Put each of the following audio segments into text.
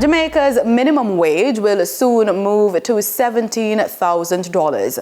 Jamaica's minimum wage will soon move to $17,000.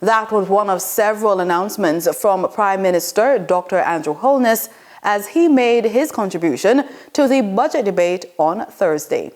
That was one of several announcements from Prime Minister Dr. Andrew Holness as he made his contribution to the budget debate on Thursday.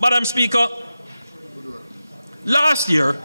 Madam Speaker, last year,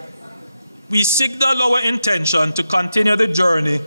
we signaled our intention to continue the journey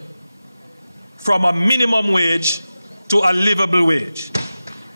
from a minimum wage to a livable wage.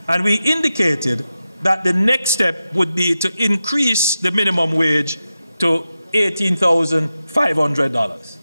And we indicated that the next step would be to increase the minimum wage to $18,500.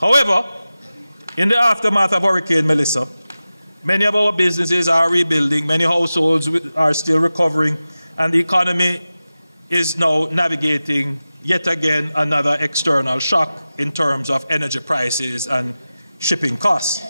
However, in the aftermath of Hurricane Melissa, many of our businesses are rebuilding, many households are still recovering, and the economy is now navigating yet again another external shock in terms of energy prices and shipping costs.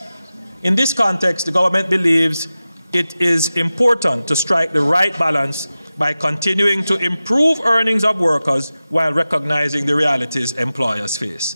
In this context, the government believes it is important to strike the right balance by continuing to improve earnings of workers while recognizing the realities employers face.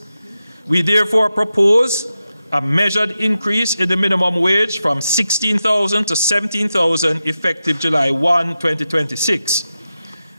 We therefore propose a measured increase in the minimum wage from $16,000 to $17,000 effective July 1, 2026.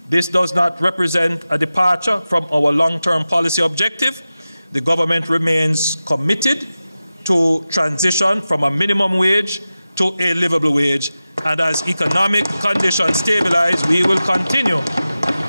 This does not represent a departure from our long-term policy objective. The government remains committed to transition from a minimum wage to a livable wage, and as economic conditions stabilize, we will continue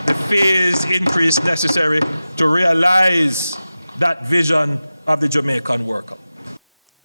the phased increase necessary to realize that vision of the Jamaican worker.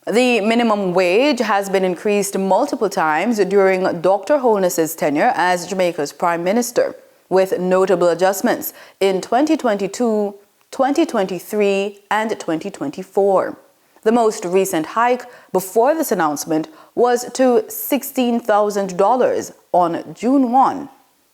The minimum wage has been increased multiple times during Dr. Holness's tenure as Jamaica's Prime Minister, with notable adjustments in 2022, 2023, and 2024. The most recent hike before this announcement was to $16,000 on June 1,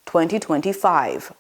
2025.